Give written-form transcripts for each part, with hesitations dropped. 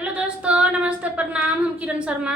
Hello दोस्तों, नमस्ते प्रणाम। हम किरण शर्मा,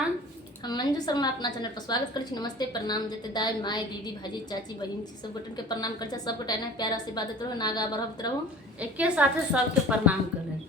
हम मंजू शर्मा अपना चैनल पर स्वागत करै छी। नमस्ते प्रणाम देते दाई माय दीदी भाजी चाची बहन छी सब गोटन के प्रणाम कर सब गोटा ने प्यार आशीर्वाद देते रहो, नागा बढ़त रहो। एके साथे सबके प्रणाम करे,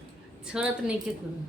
छोड़त नहीं के करो।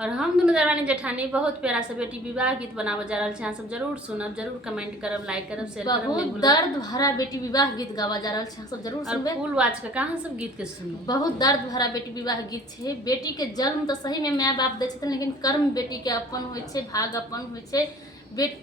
और हम दोनों देवरानी जेठानी बहुत प्यारा से बेटी विवाह गीत बनावे जा रहल छी। अहाँ सब जरूर सुनब, जरूर कमेंट करब, लाइक करब, शेयर करब। बहुत दर्द भरा बेटी विवाह गीत गावा जा रहल छै, सब जरूर सुनबे। और फूल वाच के कहाँ सब गीत के सुनो। बहुत दर्द भरा बेटी विवाह गीत छै। बेटी के जन्म तो सही में माय बाप दै छथिन, लेकिन कर्म बेटी के अपन होय छै, भाग अपन होय छै।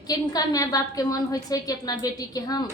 किनका माय बाप के मन होय छै कि अपना बेटी के हम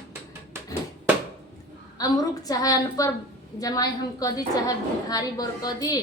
अमरुक चाहे अनपढ़ जमाई हम कह दी, चाहे भिखारी बर कह दी।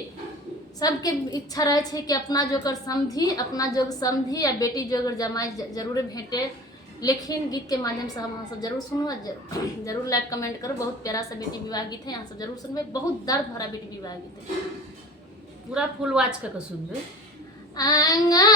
सबके इच्छा रहे छै कि अपना जोगर समझी, अपना जोग समझी या बेटी जोगर जमाई जरूर भेंटे। लेकिन गीत के माध्यम से हम सब जरूर सुनू, जरूर लाइक कमेंट करो। बहुत प्यारा सा बेटी विवाह गीत है, यहाँ सब जरूर सुनबे। बहुत दर्द भरा बेटी विवाह गीत है, पूरा फूल वाच के सुनबे। अंगना